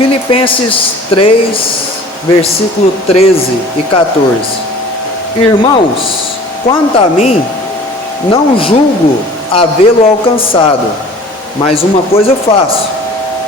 Filipenses 3, versículo 13 e 14. Irmãos, quanto a mim, não julgo havê-lo alcançado, mas uma coisa faço,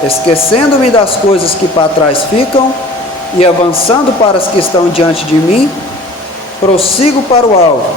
esquecendo-me das coisas que para trás ficam e avançando para as que estão diante de mim, prossigo para o alvo,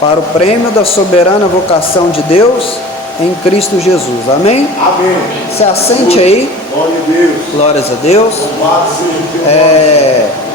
para o prêmio da soberana vocação de Deus em Cristo Jesus. Amém? Amém. Se assente aí. Glória a Deus. Glórias a Deus. Louvado seja o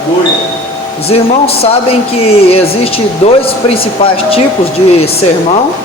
teu nome. Os irmãos sabem que existem dois principais tipos de sermão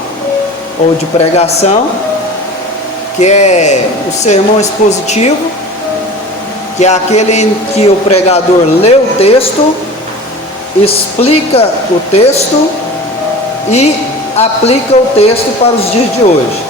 ou de pregação, que é o sermão expositivo, que é aquele em que o pregador lê o texto, explica o texto e aplica o texto para os dias de hoje.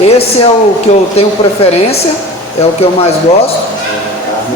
Esse é o que eu tenho preferência, é o que eu mais gosto.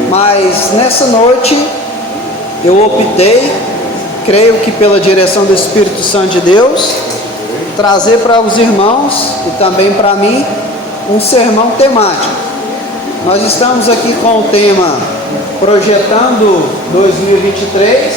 Mas nessa noite eu optei, creio que pela direção do Espírito Santo de Deus, trazer para os irmãos e também para mim um sermão temático. Nós estamos aqui com o tema Projetando 2023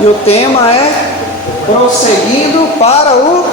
e o tema é Prosseguindo para o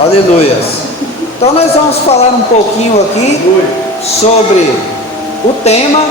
Aleluias. Então nós vamos falar um pouquinho aqui sobre o tema,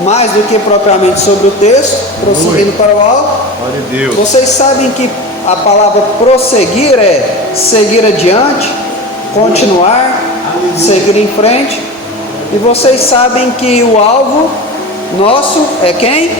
mais do que propriamente sobre o texto, prosseguindo para o alvo. Glória a Deus. Vocês sabem que a palavra prosseguir é seguir adiante, continuar, seguir em frente. E vocês sabem que o alvo nosso é quem?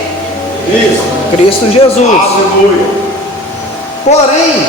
Cristo Jesus. Aleluia. Porém,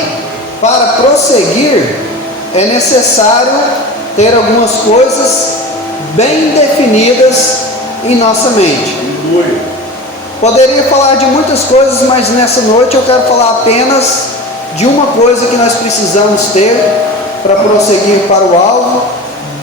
para prosseguir, é necessário ter algumas coisas bem definidas em nossa mente. Aleluia. Poderia falar de muitas coisas, mas nessa noite eu quero falar apenas de uma coisa que nós precisamos ter para prosseguir para o alvo,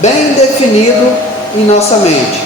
bem definido em nossa mente.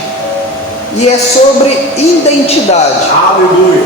E é sobre identidade. Aleluia.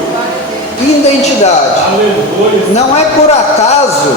Identidade. Aleluia. Não é por acaso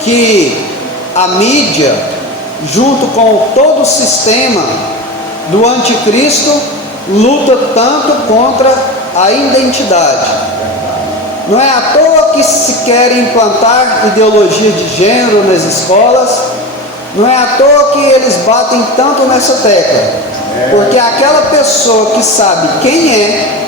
que a mídia, junto com todo o sistema do anticristo, luta tanto contra a identidade. Não é à toa que se quer implantar ideologia de gênero nas escolas, não é à toa que eles batem tanto nessa tecla, porque aquela pessoa que sabe quem é,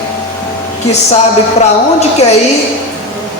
que sabe para onde quer ir,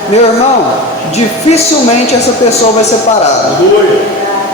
meu irmão, dificilmente essa pessoa vai ser parada.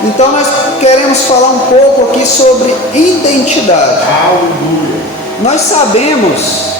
Então nós queremos falar um pouco aqui sobre identidade. Aleluia. Nós sabemos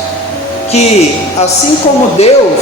que assim como Deus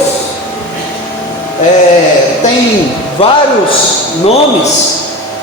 tem vários nomes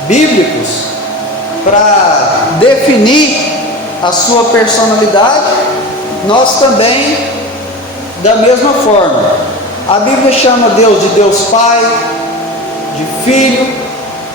bíblicos para definir a sua personalidade, nós também da mesma forma. A Bíblia chama Deus de Deus Pai, de Filho,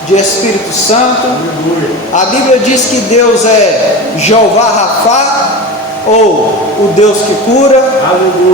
de Espírito Santo. A Bíblia diz que Deus é Jeová Rafá, ou o Deus que cura.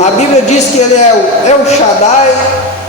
A Bíblia diz que Ele é o El Shaddai,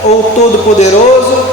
ou Todo-Poderoso.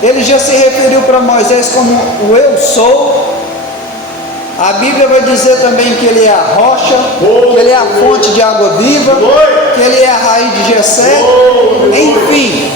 Ele já se referiu para Moisés como o Eu Sou. A Bíblia vai dizer também que Ele é a rocha, que Ele é a fonte de água viva, que Ele é a raiz de Jessé. Enfim,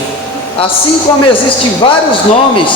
assim como existem vários nomes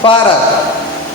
para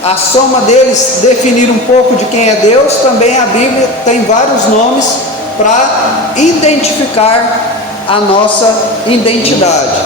a soma deles definir um pouco de quem é Deus, também a Bíblia tem vários nomes para identificar a nossa identidade.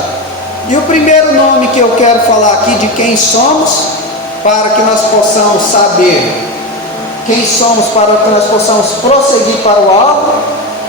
E o primeiro nome que eu quero falar aqui de quem somos, para que nós possamos saber quem somos, para que nós possamos prosseguir para o alvo,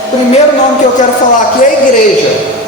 o primeiro nome que eu quero falar aqui é igreja.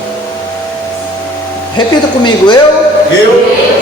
Repita comigo: eu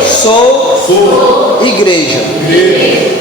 sou igreja.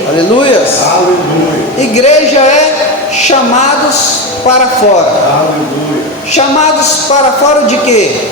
Aleluias. Aleluia. Igreja é chamados para fora. Aleluia. Chamados para fora de quê?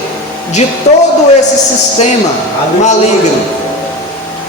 De todo esse sistema maligno.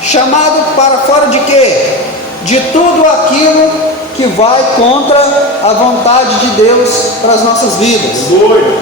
Chamado para fora de quê? De tudo aquilo que vai contra a vontade de Deus para as nossas vidas. Aleluia.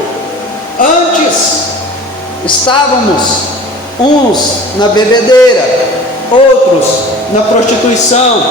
Antes estávamos uns na bebedeira, outros na prostituição,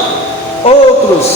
outros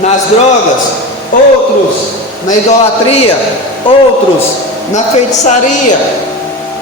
nas drogas, outros na idolatria, outros na feitiçaria,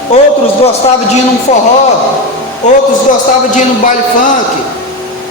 outros gostavam de ir num forró, outros gostavam de ir no baile funk,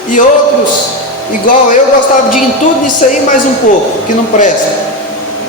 e outros, igual eu, gostavam de ir em tudo isso aí mais um pouco, que não presta.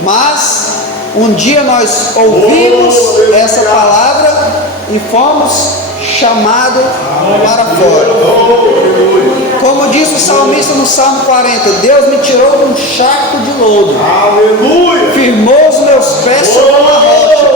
Mas um dia nós ouvimos essa palavra e fomos chamados para fora. Como diz o salmista no Salmo 40, Deus me tirou de um charco de lodo, Aleluia. firmou os meus pés sobre uma rocha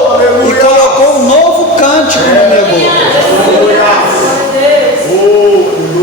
e colocou um novo cântico na minha boca.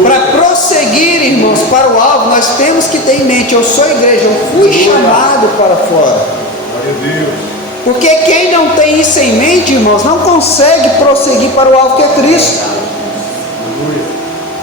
Para prosseguir, irmãos, para o alvo, nós temos que ter em mente: eu sou igreja, eu fui chamado para fora. Glória a Deus. Porque quem não tem isso em mente, irmãos, não consegue prosseguir para o alvo que é Cristo.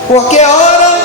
Porque a hora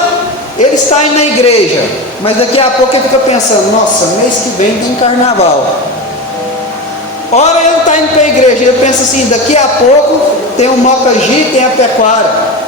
ele está indo na igreja, mas daqui a pouco ele fica pensando: nossa, mês que vem tem carnaval. Ora ele está indo para a igreja, ele pensa assim: daqui a pouco tem o Mocagi, tem a pecuária.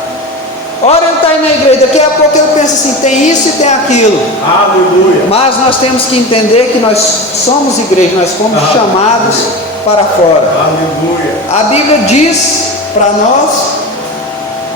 Ora ele está indo na igreja, daqui a pouco ele pensa assim: tem isso e tem aquilo. Aleluia. Mas nós temos que entender que nós somos igreja, nós fomos chamados para fora. Aleluia. A Bíblia diz para nós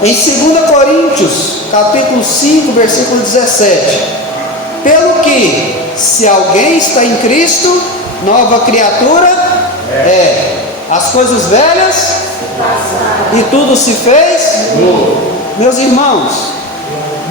em 2 Coríntios, capítulo 5, versículo 17: pelo que, se alguém está em Cristo, nova criatura é. As coisas velhas e tudo se fez novo. Meus irmãos,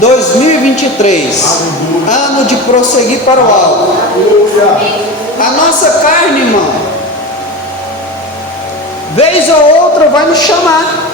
2023, ano de prosseguir para o alto. A nossa carne, irmão, vez ou outra vai nos chamar.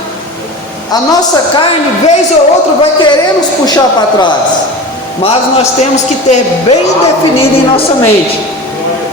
A nossa carne, vez ou outra, vai querer nos puxar para trás. Mas nós temos que ter bem definido em nossa mente: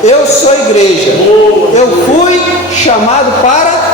eu sou igreja, eu fui chamado para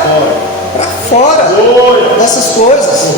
fora dessas coisas.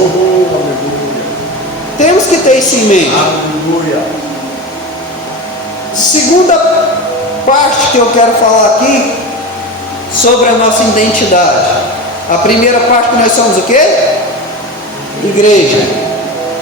Temos que ter isso em mente. Segunda parte que eu quero falar aqui, sobre a nossa identidade. A primeira parte, que nós somos o quê? Igreja.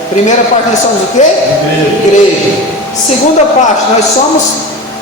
Primeira parte, nós somos o quê? Igreja. Segunda parte, nós somos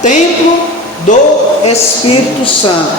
templo do Espírito Santo.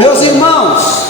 Meus irmãos,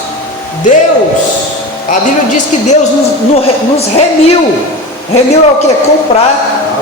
Deus, a Bíblia diz que Deus nos remiu. Remiu é o que? Comprar.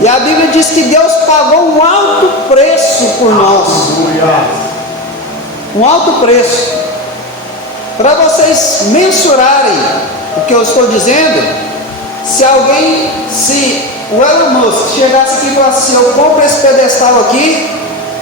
E a Bíblia diz que Deus pagou um alto preço por nós. Um alto preço. Para vocês mensurarem o que eu estou dizendo, se o Elon Musk chegasse aqui e falasse assim: eu compro esse pedestal aqui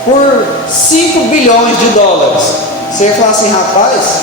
por 5 bilhões de dólares. Você ia falar assim: rapaz,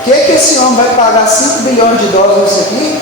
o que esse homem vai pagar 5 bilhões de dólares nisso aqui?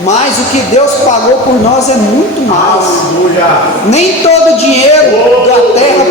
Mas o que Deus pagou por nós é muito mais. Nem todo dinheiro da terra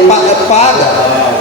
paga,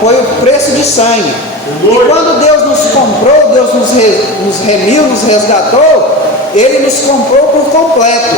foi o preço de sangue. E quando Deus nos comprou, Deus nos remiu, nos resgatou, Ele nos comprou por completo: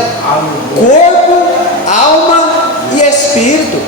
corpo, alma e espírito.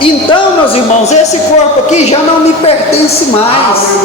Então, meus irmãos, esse corpo aqui já não me pertence mais.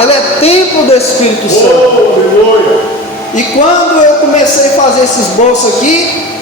Ele é templo do Espírito Santo. E quando eu comecei a fazer esse esboço aqui,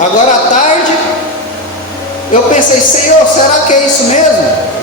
agora à tarde, eu pensei: Senhor, será que é isso mesmo?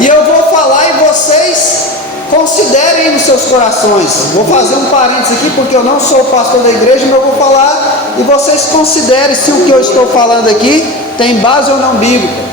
E eu vou falar e vocês considerem nos seus corações. Vou fazer um parênteses aqui, porque eu não sou o pastor da igreja, mas eu vou falar e vocês considerem se o que eu estou falando aqui tem base ou não bíblica.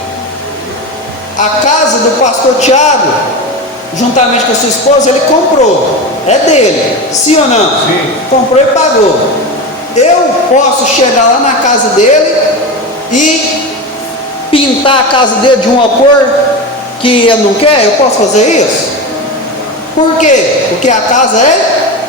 A casa do pastor Tiago, juntamente com a sua esposa, ele comprou. É dele, sim ou não? Sim. Comprou e pagou. Eu posso chegar lá na casa dele e pintar a casa dele de uma cor que ele não quer? Eu posso fazer isso? Por quê? Porque a casa é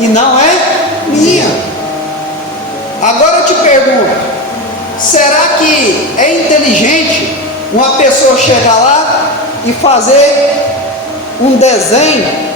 e não é minha. Agora eu te pergunto: será que é inteligente uma pessoa chegar lá e fazer um desenho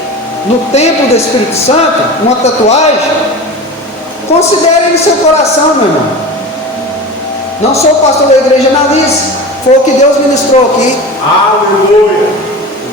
no templo do Espírito Santo, uma tatuagem? Considere no seu coração, meu irmão. Não sou pastor da igreja, analise. Foi o que Deus ministrou aqui. Aleluia.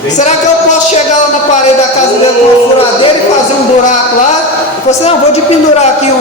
Será que eu posso chegar lá na parede da casa dele com uma furadeira e fazer um buraco lá? E falar assim: não, vou de pendurar aqui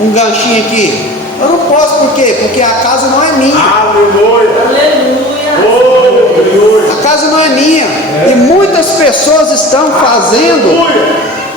um ganchinho aqui. Eu não posso, por quê? Porque a casa não é minha. Aleluia. Aleluia. Oh, aleluia. A casa não é minha. E muitas pessoas estão fazendo Aleluia.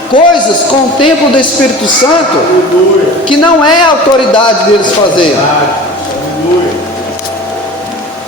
coisas com o templo do Espírito Santo Aleluia. que não é a autoridade deles fazer. Aleluia.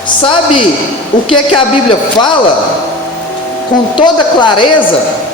Sabe o que é que a Bíblia fala com toda clareza?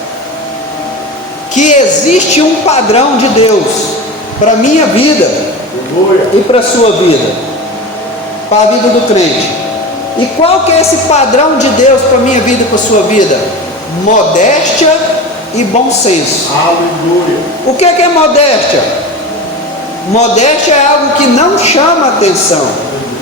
Que existe um padrão de Deus para a minha vida Aleluia. e para a sua vida, para a vida do crente. E qual que é esse padrão de Deus para a minha vida e para a sua vida? Modéstia e bom senso. Aleluia. O que é modéstia? Modéstia é algo que não chama atenção.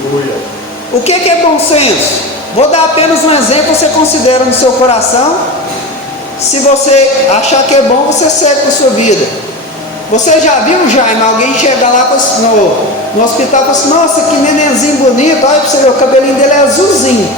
Aleluia. O que é bom senso? Vou dar apenas um exemplo, você considera no seu coração. Se você achar que é bom, você segue com a sua vida. Você já viu, Jaime, alguém chegar lá no hospital e falar assim: nossa, que nenenzinho bonito, olha para você ver, o cabelinho dele é azulzinho,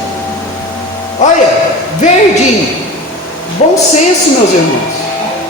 olha, verdinho. Bom senso, meus irmãos,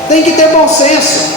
tem que ter bom senso.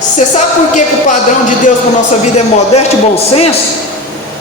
Você sabe por que o padrão de Deus para a nossa vida é modéstia e bom senso?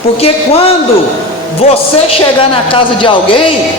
Porque quando você chegar na casa de alguém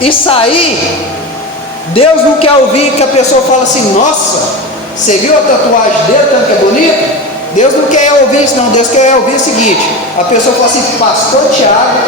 e sair, Deus não quer ouvir que a pessoa fale assim: nossa, você viu a tatuagem dele, tanto que é bonito? Deus não quer ouvir isso não. Deus quer ouvir o seguinte: a pessoa fala assim: pastor Tiago,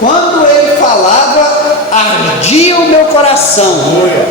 quando ele falava, ardia o meu coração. Aleluia.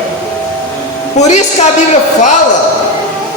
Por isso que a Bíblia fala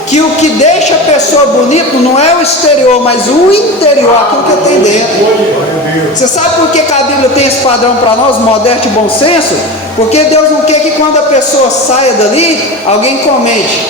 que o que deixa a pessoa bonita não é o exterior, mas o interior, aquilo que tem dentro. Glória a Deus. Você sabe por que a Bíblia tem esse padrão para nós, modéstia e bom senso? Porque Deus não quer que quando a pessoa saia dali, alguém comente: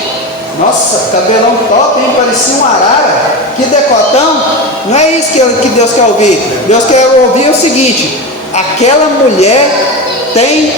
nossa, cabelão top, hein? Parecia um arara, que decotão. Não é isso que Deus quer ouvir. Deus quer ouvir o seguinte: aquela mulher tem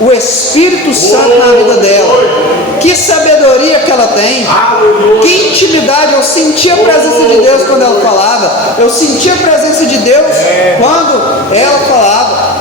o Espírito Santo na vida dela. Que sabedoria que ela tem. Aleluia. Que intimidade. Eu sentia a presença de Deus quando ela falava. Eu sentia a presença de Deus quando ela falava.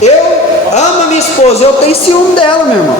Eu amo a minha esposa, eu tenho ciúme dela, meu irmão.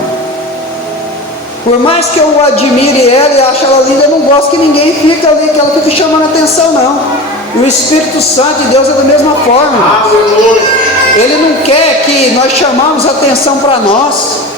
Por mais que eu admire ela e ache ela linda, eu não gosto que ninguém fique ali, que ela fique chamando atenção, não. E o Espírito Santo de Deus é da mesma forma, irmão. Aleluia. Ele não quer que nós chamamos atenção para nós.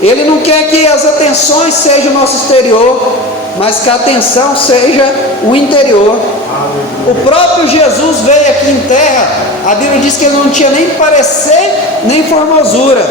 Ele não quer que as atenções sejam o nosso exterior, mas que a atenção seja o interior. O próprio Jesus veio aqui em terra, a Bíblia diz que ele não tinha nem parecer, nem formosura.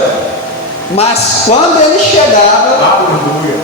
Mas quando ele chegava, Aleluia.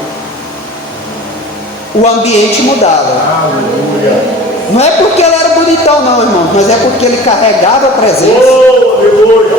o ambiente mudava. Aleluia. Não é porque ele era bonitão não, irmão, mas é porque ele carregava a presença. Oh, aleluia.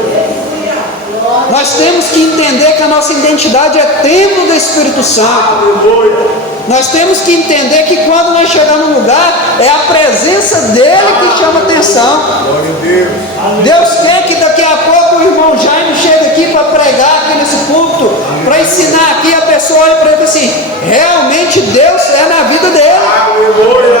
Nós temos que entender que a nossa identidade é templo do Espírito Santo. Aleluia. Nós temos que entender que quando nós chegamos no lugar, é a presença dele que chama atenção. Glória a Deus. Deus quer que daqui a pouco o irmão Jaime chegue aqui para pregar aqui nesse culto, para ensinar aqui, a pessoa olha para ele assim: realmente Deus é na vida dele. Aleluia.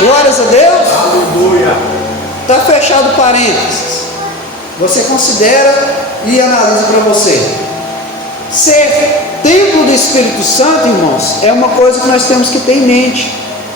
Glórias a Deus. Aleluia. Está fechado parênteses. Você considera e analisa para você. Ser templo do Espírito Santo, irmãos, é uma coisa que nós temos que ter em mente.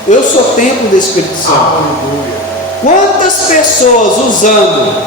Eu sou templo do Espírito Santo. Aleluia. Quantas pessoas usando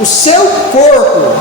o seu corpo,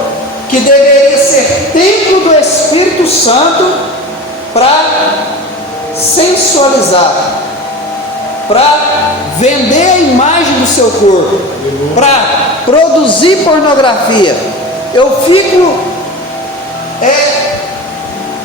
que deveria ser templo do Espírito Santo, para sensualizar, para vender a imagem do seu corpo, para produzir pornografia. Eu fico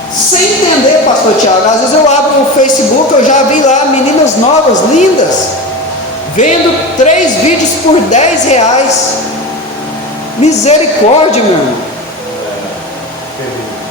sem entender, pastor Tiago. Às vezes eu abro o Facebook, eu já vi lá meninas novas, lindas, vendo 3 vídeos por R$10. Misericórdia, meu irmão.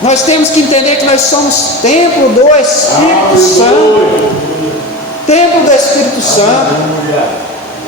Nós temos que entender que nós somos templo do Espírito Santo. Templo do Espírito Santo.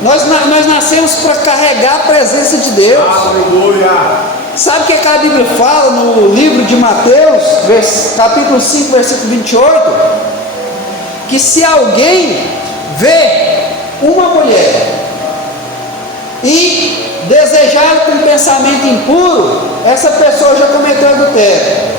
Nós nascemos para carregar a presença de Deus. Aleluia. Sabe o que a Bíblia fala no livro de Mateus, capítulo 5, versículo 28? Que se alguém vê uma mulher e desejar com pensamento impuro, essa pessoa já cometeu adultério.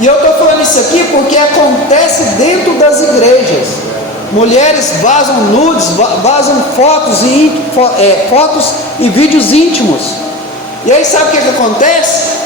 E eu estou falando isso aqui porque acontece dentro das igrejas. mulheres vazam nudes, vazam fotos e vídeos íntimos. E aí sabe o que acontece?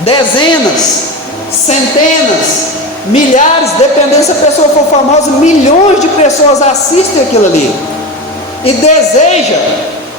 Dezenas, centenas, milhares, dependendo se a pessoa for famosa, milhões de pessoas assistem aquilo ali e desejam.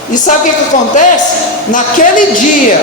E sabe o que acontece? Naquele dia,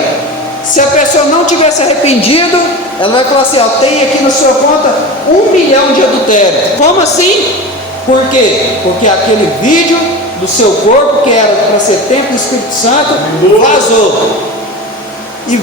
se a pessoa não tivesse arrependido, ela vai falar assim: ó, tem aqui na sua conta 1 milhão de adultérios. Como assim? Por quê? Porque aquele vídeo do seu corpo, que era para ser templo do Espírito Santo, vazou. E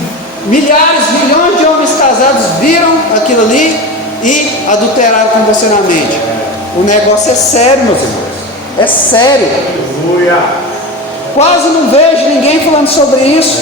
milhares, milhões de homens casados viram aquilo ali e adulteraram com você na mente. O negócio é sério, meus irmãos. É sério. Aleluia. Quase não vejo ninguém falando sobre isso,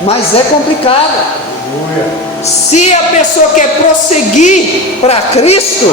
mas é complicado. Aleluia. Se a pessoa quer prosseguir para Cristo,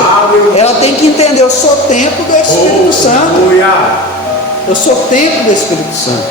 ela tem que entender: eu sou templo do Espírito Santo. Aleluia. Eu sou templo do Espírito Santo.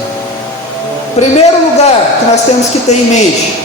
Primeiro lugar que nós temos que ter em mente,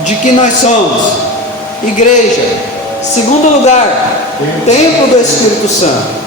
de que nós somos igreja. Segundo lugar, templo do Espírito Santo.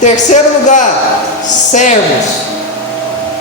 Terceiro lugar, servos.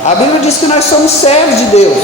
A Bíblia diz que nós somos servos de Deus.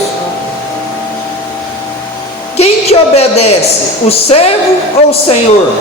Quem que obedece? O servo ou o Senhor?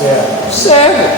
Servo. O servo.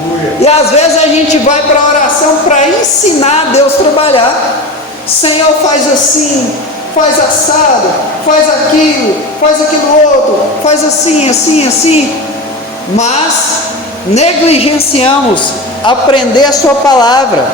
Aleluia. E às vezes a gente vai para a oração para ensinar Deus a trabalhar. Senhor, faz assim, faz assado, faz aquilo outro, faz assim, assim, assim. Mas negligenciamos aprender a sua palavra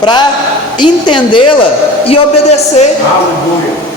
para entendê-la e obedecer. Aleluia.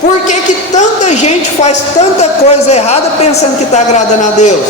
Por que tanta gente faz tanta coisa errada pensando que está agradando a Deus?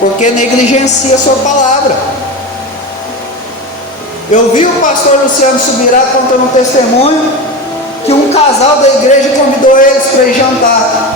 Porque negligencia a sua palavra. Eu vi o pastor Luciano Subirá contando um testemunho que um casal da igreja convidou eles para ir jantar.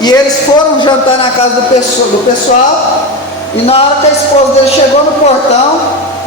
E eles foram jantar na casa do pessoal, e na hora que a esposa dele chegou no portão,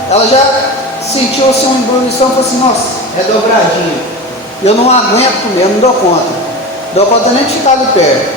ela já sentiu assim uma embrulhação e falou assim: nossa, é dobradinha. Eu não aguento comer, eu não dou conta nem de ficar ali perto.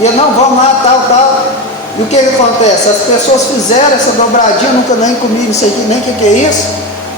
E eu: não, vamos lá, tal. E o que acontece? As pessoas fizeram essa dobradinha, nunca nem comi, não sei nem o que é isso,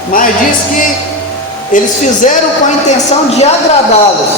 mas diz que eles fizeram com a intenção de agradá-los,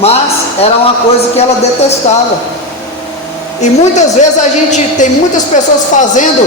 mas era uma coisa que ela detestava. E muitas vezes a gente tem muitas pessoas fazendo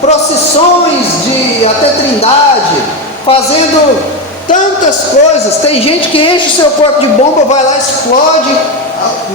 procissões de até Trindade, fazendo tantas coisas. Tem gente que enche o seu corpo de bomba, vai lá, explode,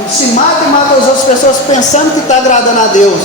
se mata e mata as outras pessoas pensando que está agradando a Deus,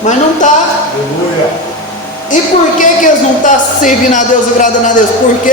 mas não está. Aleluia. E por que eles não estão servindo a Deus, agradando a Deus? Porque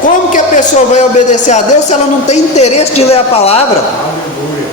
como que a pessoa vai obedecer a Deus se ela não tem interesse de ler a palavra? Aleluia.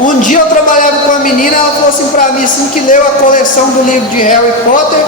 Um dia eu trabalhava com uma menina, ela falou assim para mim, assim, que leu a coleção do livro de Harry Potter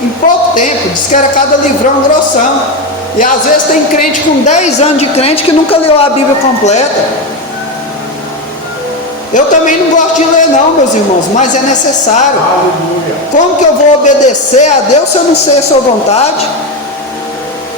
em pouco tempo. Disse que era cada livrão grossão. E às vezes tem crente com 10 anos de crente que nunca leu a Bíblia completa. Eu também não gosto de ler não, meus irmãos, mas é necessário. Aleluia. Como que eu vou obedecer a Deus se eu não sei a sua vontade?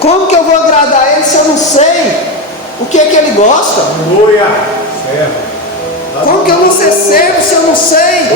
Como que eu vou agradar a Ele se eu não sei o que é que Ele gosta? Aleluia. Servo. Como que eu vou ser servo se eu não sei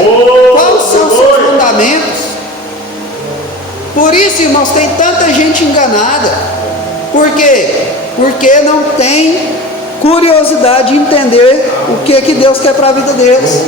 quais são os seus fundamentos? Por isso, irmãos, tem tanta gente enganada. Por quê? Porque não tem curiosidade de entender o que é que Deus quer para a vida deles.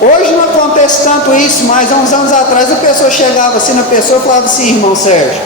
Hoje não acontece tanto isso, mas há uns anos atrás a pessoa chegava assim na pessoa e falava assim: irmão Sérgio,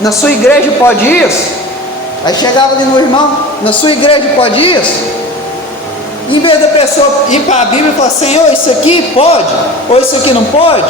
na sua igreja pode isso? Aí chegava ali no irmão: na sua igreja pode isso? Em vez da pessoa ir para a Bíblia e falar: Senhor, isso aqui pode? Ou isso aqui não pode?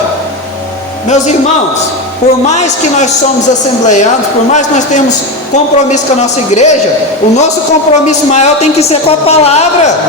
Meus irmãos, por mais que nós somos assembleianos, por mais que nós temos compromisso com a nossa igreja, o nosso compromisso maior tem que ser com a palavra.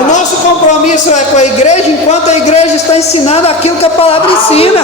O nosso compromisso é com a igreja, enquanto a igreja está ensinando aquilo que a palavra ensina.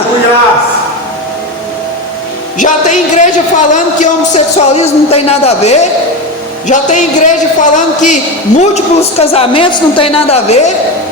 Já tem igreja falando que homossexualismo não tem nada a ver. Já tem igreja falando que múltiplos casamentos não tem nada a ver.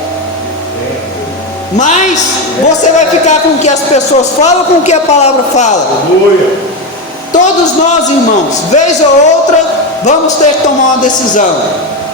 Mas você vai ficar com o que as pessoas falam, com o que a palavra fala. Todos nós, irmãos, vez ou outra, vamos ter que tomar uma decisão: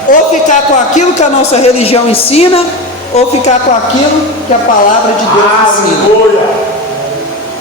ou ficar com aquilo que a nossa religião ensina, ou ficar com aquilo que a palavra de Deus ensina. Aleluia.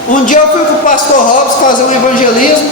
Um dia eu fui com o pastor Robson fazer um evangelismo,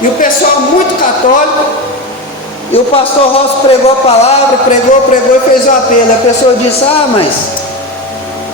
e o pessoal muito católico, e o pastor Robson pregou a palavra, pregou e fez o apelo. A pessoa disse: mas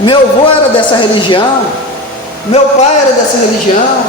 meu avô era dessa religião, meu pai era dessa religião,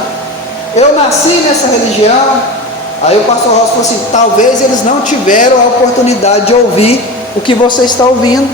eu nasci nessa religião. Aí o pastor Robson falou assim: talvez eles não tiveram a oportunidade de ouvir o que você está ouvindo.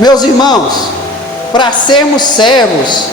Meus irmãos, para sermos servos,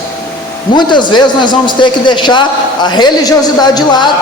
muitas vezes nós vamos ter que deixar a religiosidade de lado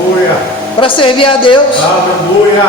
Aleluia. para servir a Deus. Aleluia.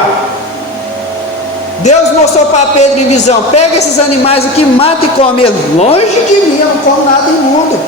Deus mostrou para Pedro em visão: pega esses animais aqui, mata e come eles. Longe de mim, eu não como nada imundo.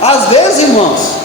Às vezes, irmãos,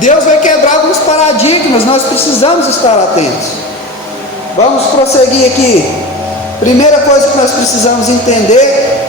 Deus vai quebrar alguns paradigmas, nós precisamos estar atentos. Vamos prosseguir aqui. Primeira coisa que nós precisamos entender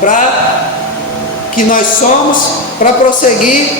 para que nós somos, para prosseguir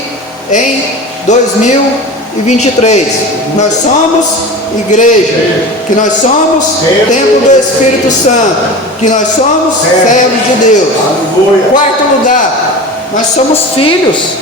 em 2023. Nós somos igreja, que nós somos templo do Espírito Santo, que nós somos servos de Deus. Aleluia. Quarto lugar, nós somos filhos.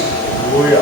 Aleluia.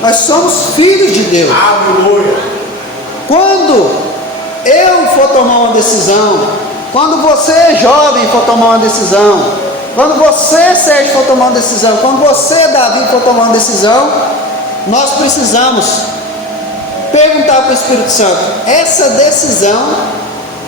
Nós somos filhos de Deus. Aleluia. Quando eu for tomar uma decisão, quando você, jovem, for tomar uma decisão, quando você, Sérgio, for tomar uma decisão, quando você, Davi, for tomar uma decisão, nós precisamos perguntar para o Espírito Santo: essa decisão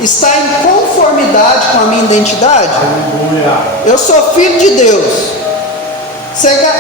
está em conformidade com a minha identidade? Aleluia. Eu sou filho de Deus. Será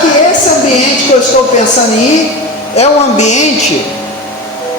que esse ambiente que eu estou pensando em ir é um ambiente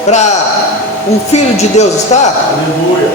para um filho de Deus estar? Aleluia.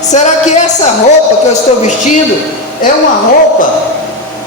Será que essa roupa que eu estou vestindo é uma roupa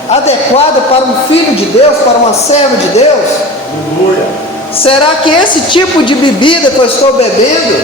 adequada para um filho de Deus, para uma serva de Deus? Aleluia. Será que esse tipo de bebida que eu estou bebendo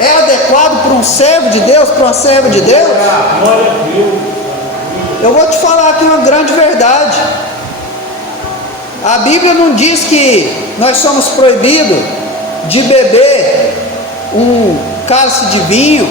é adequado para um servo de Deus, para uma serva de Deus? Glória a Deus. Eu vou te falar aqui uma grande verdade. A Bíblia não diz que nós somos proibidos de beber um cálice de vinho,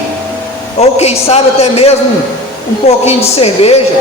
ou quem sabe até mesmo um pouquinho de cerveja.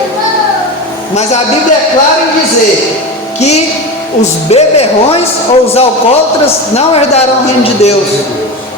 Mas a Bíblia é clara em dizer que os beberrões ou os alcoólatras não herdarão o reino de Deus.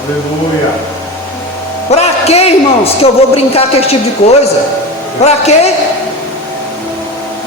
Aleluia. Para que, irmãos, que eu vou brincar com esse tipo de coisa? Para que?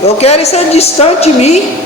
Eu quero ser distante de mim.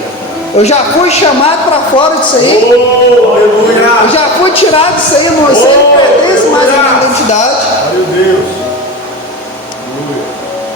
Eu já fui chamado para fora disso aí. Oh, aleluia. Eu já fui tirado disso aí, irmão. Isso aí não pertence mais à minha identidade. Meu Deus.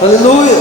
Aleluia. Aleluia.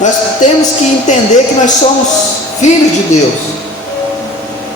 Nós temos que entender que nós somos filhos de Deus.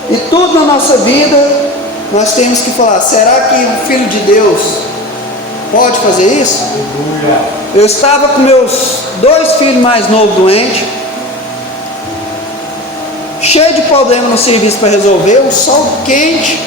E tudo na nossa vida nós temos que falar: será que um filho de Deus pode fazer isso? Aleluia. Eu estava com meus 2 filhos mais novos doentes, cheio de problema no serviço para resolver, um sol quente,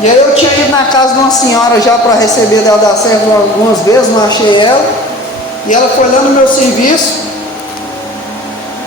e aí eu tinha ido na casa de uma senhora já para receber dela da serva algumas vezes, não achei ela, e ela foi lá no meu serviço,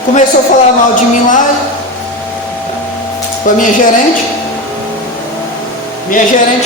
começou a falar mal de mim lá, com a minha gerente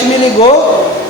me ligou,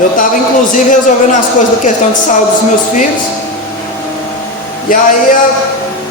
eu estava inclusive resolvendo as coisas da questão de saúde dos meus filhos, e aí a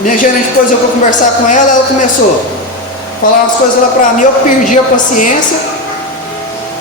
minha gerente, depois eu fui conversar com ela, ela começou a falar umas coisas lá para mim, eu perdi a paciência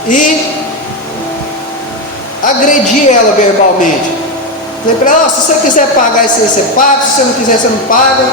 e agredi ela verbalmente. Falei para ela: se você quiser pagar isso aí, você paga, se você não quiser, você não paga.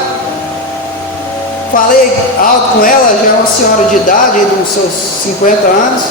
Falei alto com ela, já é uma senhora de idade, aí dos seus 50 anos.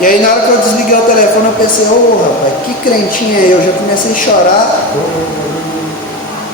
E aí na hora que eu desliguei o telefone, eu pensei: rapaz, que crentinha é eu? Já comecei a chorar.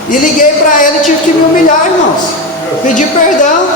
E liguei para ela e tive que me humilhar, irmãos. Pedir perdão.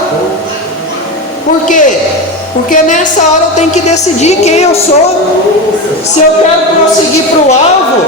Por quê? Porque nessa hora eu tenho que decidir quem eu sou. Se eu quero prosseguir para o alvo,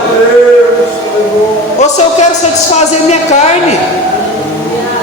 ou se eu quero satisfazer minha carne.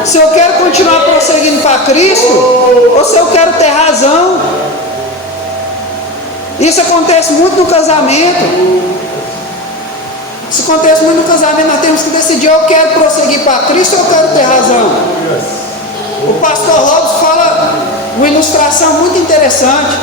Se eu quero continuar prosseguindo para Cristo, ou se eu quero ter razão. Isso acontece muito no casamento. Isso acontece muito no casamento. Nós temos que decidir: eu quero prosseguir para Cristo ou eu quero ter razão. O pastor Robson fala uma ilustração muito interessante.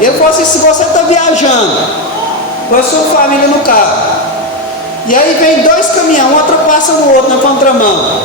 Ele falou assim: se você está viajando com a sua família no carro, e aí vem dois caminhões, um ultrapassa no outro na contramão,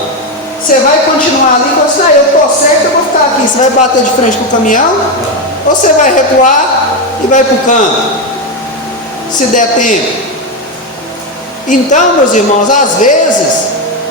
você vai continuar ali e fala assim: ah, eu estou certo, eu vou ficar aqui. Você vai bater de frente com o caminhão? Ou você vai recuar e vai para o canto, se der tempo? Então, meus irmãos, às vezes,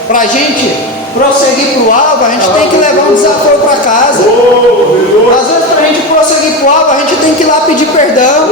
para a gente prosseguir para o alvo, a gente tem que levar um desafio para casa. Às vezes, para a gente prosseguir para o alvo, a gente tem que ir lá pedir perdão.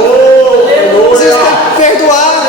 Vocês têm que perdoar.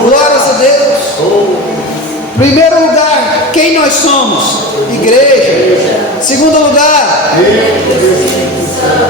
Glórias a Deus. Primeiro lugar, quem nós somos? Igreja. Segundo lugar,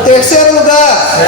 terceiro lugar,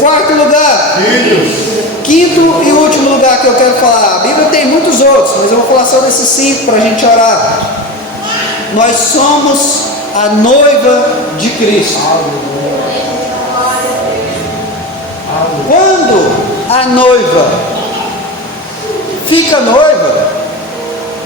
quarto lugar, quinto e último lugar que eu quero falar. A Bíblia tem muitos outros, mas eu vou falar só desses 5 para a gente orar. Nós somos a noiva de Cristo. Quando a noiva fica noiva,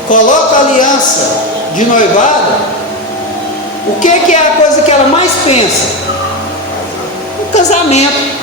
coloca a aliança de noivado, o que é a coisa que ela mais pensa? O casamento.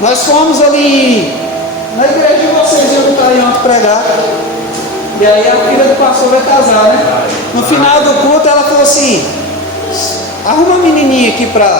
Nós fomos ali na igreja de vocês, eu estava ontem pregar, e aí a filha do pastor vai casar, né? No final do culto ela falou assim: arruma uma menininha aqui para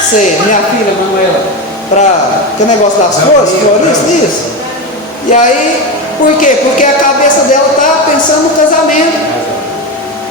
ser minha filha, Manuela, para que o negócio das flores, isso. E aí, por quê? Porque a cabeça dela está pensando no casamento.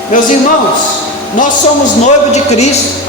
Meus irmãos, nós somos noivos de Cristo.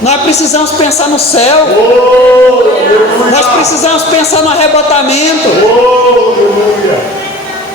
Nós precisamos pensar no céu. Nós precisamos pensar no arrebatamento.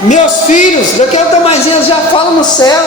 Meus filhos, daqui a pouco mais eles já falam no céu.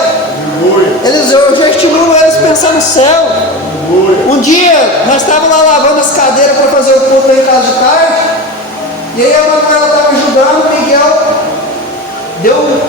Eu já estimulo eles a pensar no céu. Um dia nós estávamos lá lavando as cadeiras para fazer o culto aí em casa de tarde. E aí a Manuela estava ajudando, o Miguel deu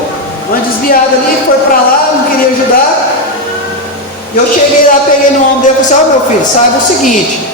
uma desviada ali, foi para lá, não queria ajudar. E eu cheguei lá, peguei no ombro dele e falei assim: ó, meu filho, saiba o seguinte: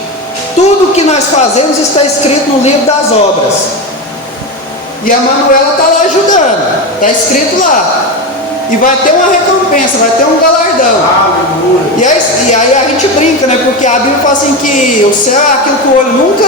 tudo que nós fazemos está escrito no livro das obras. E a Manuela está lá ajudando, está escrito lá. E vai ter uma recompensa, vai ter um galardão. E aí a gente brinca, né? Porque a Bíblia fala assim que o céu é aquilo que o olho nunca,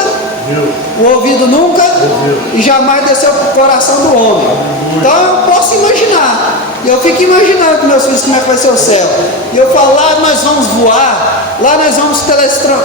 o ouvido nunca, e jamais desceu para o coração do homem. Então eu posso imaginar. Eu fico imaginando com meus filhos como é que vai ser o céu. E eu falo: lá nós vamos voar, lá nós vamos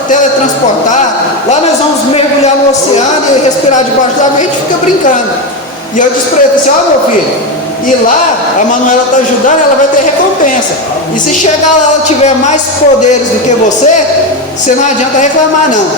teletransportar, lá nós vamos mergulhar no oceano e respirar debaixo da água. A gente fica brincando. E eu disse para ele assim: ó, meu filho, e lá a Manuela está ajudando, ela vai ter recompensa. E se chegar lá ela tiver mais poderes do que você não adianta reclamar não.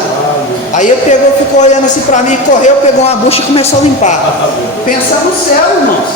Aí ele pegou, ficou olhando assim para mim, correu, pegou uma bucha e começou a limpar. Pensar no céu, irmãos.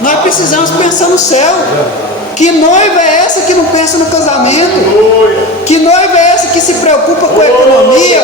Nós precisamos pensar no céu. Que noiva é essa que não pensa no casamento? Que noiva é essa que se preocupa com a economia,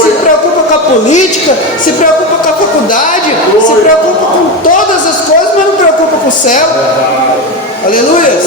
se preocupa com a política, se preocupa com a faculdade, se preocupa com todas as coisas, mas não preocupa com o céu? Aleluia!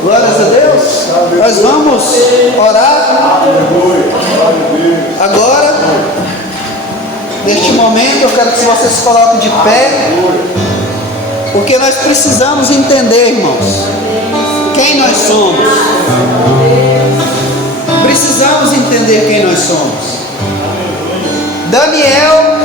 Glórias a Deus. Nós vamos orar agora. Neste momento eu quero que vocês se coloquem de pé, porque nós precisamos entender, irmãos, quem nós somos. Precisamos entender quem nós somos. Daniel,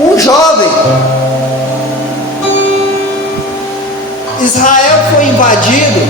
um jovem. Israel foi invadido.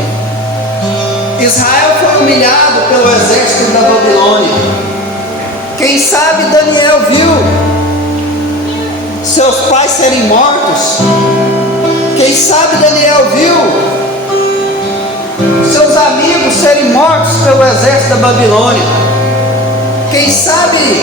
Israel foi humilhado pelo exército da Babilônia. Quem sabe Daniel viu seus pais serem mortos. Quem sabe Daniel viu seus amigos serem mortos pelo exército da Babilônia. Quem sabe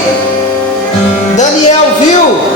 Daniel viu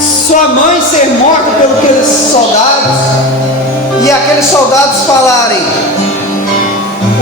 sua mãe ser morta pelos aqueles soldados, e aqueles soldados falarem: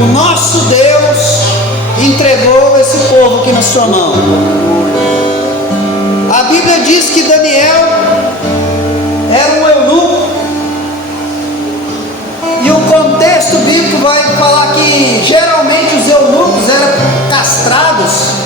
o nosso Deus entregou esse povo aqui na sua mão. A Bíblia diz que Daniel era um eunuco, e o contexto bíblico vai falar que geralmente os eunucos eram castrados.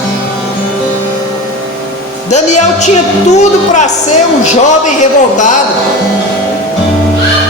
Daniel tinha tudo para ser um jovem revoltado.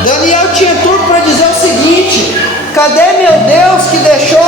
Daniel tinha tudo para dizer o seguinte: cadê meu Deus que deixou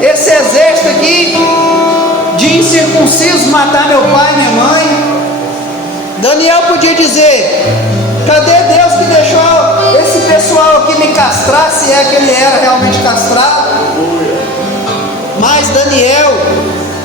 esse exército aqui de incircuncisos matar meu pai e minha mãe. Daniel podia dizer: cadê Deus que deixou esse pessoal aqui me castrar, se é que ele era realmente castrado? Mas Daniel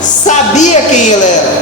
sabia quem ele era.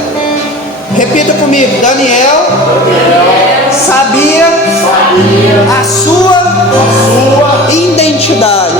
Repita comigo: Daniel sabia a sua identidade.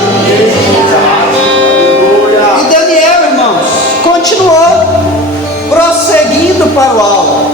E Daniel, irmãos, continuou prosseguindo para o alvo.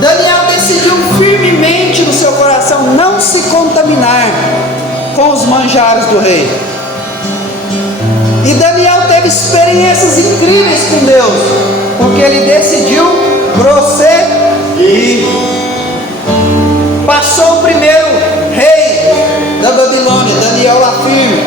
Daniel decidiu firmemente no seu coração não se contaminar com os manjares do rei. E Daniel teve experiências incríveis com Deus, porque ele decidiu prosseguir. Passou o primeiro rei da Babilônia, Daniel lá firme.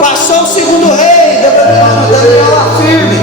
Passou o segundo rei da Babilônia, Daniel lá firme.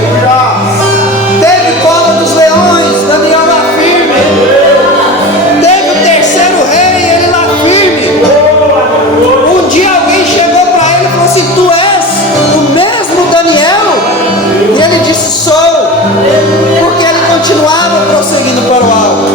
Teve cova dos leões, Daniel lá firme. Teve o terceiro rei, ele lá firme. Um dia alguém chegou para ele e falou assim: tu és o mesmo Daniel? E ele disse: sou. Porque ele continuava prosseguindo para o alto.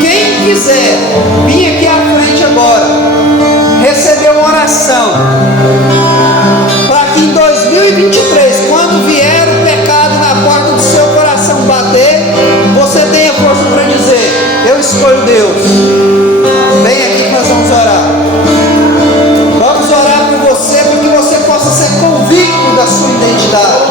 Quem quiser